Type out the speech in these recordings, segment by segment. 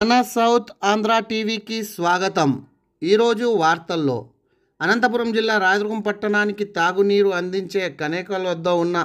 మన సౌత్ ఆంధ్ర టీవీకి స్వాగతం. ఈరోజు వార్తల్లో అనంతపురం జిల్లా రాయదుర్గం పట్టణానికి తాగునీరు అందించే కనేకల్ వద్ద ఉన్న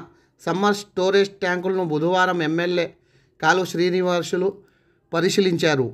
సమ్మర్ స్టోరేజ్ ట్యాంకులను బుధవారం ఎమ్మెల్యే కాలువ శ్రీనివాసులు పరిశీలించారు.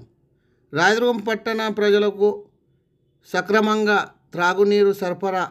రాయదుర్గం పట్టణ ప్రజలకు సక్రమంగా త్రాగునీరు సరఫరా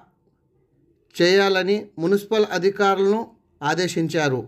చేయాలని మున్సిపల్ అధికారులను ఆదేశించారు.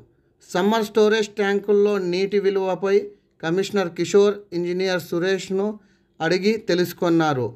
సమ్మర్ స్టోరేజ్ ట్యాంకుల్లో నీటి విలువపై కమిషనర్ కిషోర్, ఇంజనీర్ సురేష్ను అడిగి తెలుసుకున్నారు.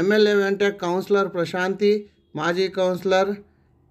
ఎమ్మెల్యే వెంట కౌన్సిలర్ ప్రశాంతి, మాజీ కౌన్సిలర్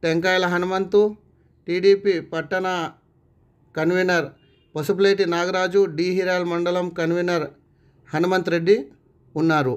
టెంకాయల హనుమంతు, టీడీపీ పట్టణ కన్వీనర్ పసుపులేటి నాగరాజు, డి హిరాల్ మండలం కన్వీనర్ హనుమంత్ రెడ్డి ఉన్నారు.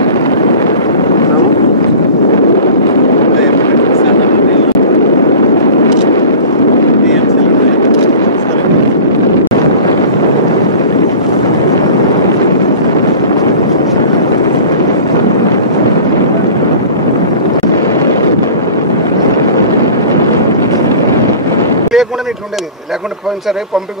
లేకుండా ఇట్లా ఉండేది, లేకుండా పోయినసారి పంపింగ్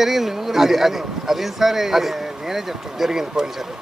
జరిగింది. నేనే చెప్తాను జరిగింది పోయినసారి.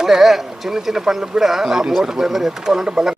అంటే చిన్న చిన్న పనులకు కూడా ఆ మోటార్ దగ్గర ఎత్తుకోవాలంటే బల.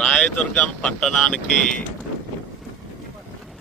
రాయదుర్గం పట్టణానికి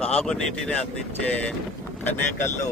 తాగునీటిని అందించే కనేకల్లో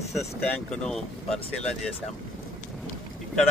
ఎస్ఎస్ ట్యాంకును పరిశీలన చేశాం. ఇక్కడ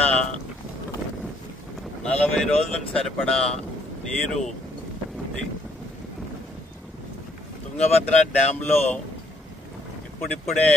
40 రోజులకు సరిపడా నీరు ఉంది. తుంగభద్ర డ్యాంలో ఇప్పుడిప్పుడే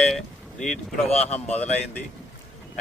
నీటి ప్రవాహం మొదలైంది.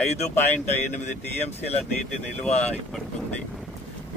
5.8 టీఎంసీల నీటి నిల్వ ఇప్పటికుంది.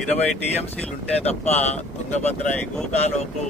20 టీఎంసీలు ఉంటే తప్ప తుంగభద్ర ఎగువకాలోపు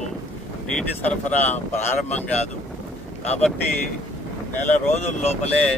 నీటి సరఫరా ప్రారంభం కాదు. కాబట్టి నెల రోజుల లోపలే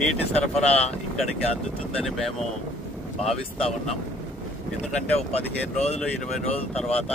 నీటి సరఫరా ఇక్కడికి అందుతుందని మేము భావిస్తూ ఉన్నాం. ఎందుకంటే 15 రోజులు 20 రోజుల తర్వాత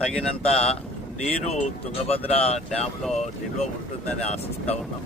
తగినంత నీరు తుంగభద్ర డ్యాంలో నిల్వ ఉంటుందని ఆశిస్తూ ఉన్నాం.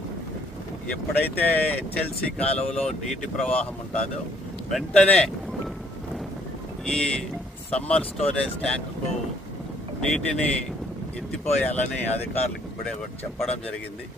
ఎప్పుడైతే హెచ్ఎల్సి కాలువలో నీటి ప్రవాహం ఉంటుందో వెంటనే ఈ సమ్మర్ స్టోరేజ్ ట్యాంకుకు నీటిని ఎత్తిపోయాలని అధికారులకు ఇప్పుడే చెప్పడం జరిగింది.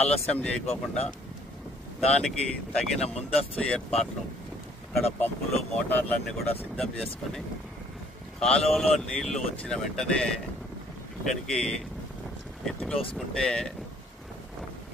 ఆలస్యం చేయకోకుండా దానికి తగిన ముందస్తు ఏర్పాట్లు, అక్కడ పంపులు మోటార్లన్నీ కూడా సిద్ధం చేసుకొని కాలువలో నీళ్లు వచ్చిన వెంటనే ఇక్కడికి ఎత్తిపోసుకుంటే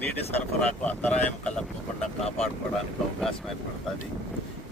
నీటి సరఫరాకు అంతరాయం కలగకుండా కాపాడుకోవడానికి అవకాశం ఏర్పడుతుంది.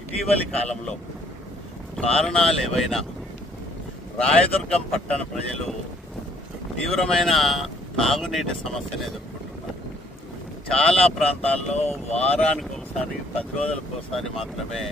ఇటీవలి కాలంలో కారణాలు ఏవైనా రాయదుర్గం పట్టణ ప్రజలు తీవ్రమైన తాగునీటి సమస్యను ఎదుర్కొంటున్నారు. చాలా ప్రాంతాల్లో వారానికి ఒకసారి 10 రోజులకు ఒకసారి మాత్రమే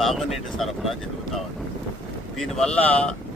తాగునీటి సరఫరా జరుగుతూ ఉంది. దీనివల్ల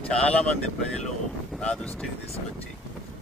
చాలామంది ప్రజలు నా దృష్టికి తీసుకొచ్చి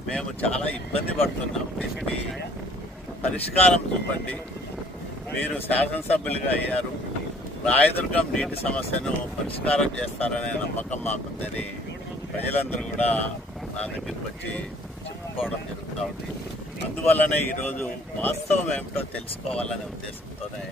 మేము చాలా ఇబ్బంది పడుతున్నాం, దీనికి పరిష్కారం చూపండి, మీరు శాసనసభ్యులుగా అయ్యారు, రాయదుర్గం నీటి సమస్యను పరిష్కారం చేస్తారనే నమ్మకం మాకుందని ప్రజలందరూ కూడా నా దగ్గరికి వచ్చి చెప్పుకోవడం జరుగుతూ ఉంది. అందువల్లనే ఈరోజు వాస్తవం ఏమిటో తెలుసుకోవాలనే ఉద్దేశంతోనే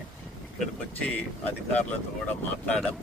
ఇక్కడికి వచ్చి అధికారులతో కూడా మాట్లాడాం.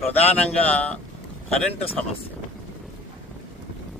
ప్రధానంగా కరెంటు సమస్య.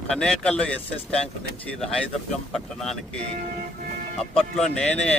కనేకల్లో ఎస్ఎస్ ట్యాంక్ నుంచి రాయదుర్గం పట్టణానికి అప్పట్లో నేనే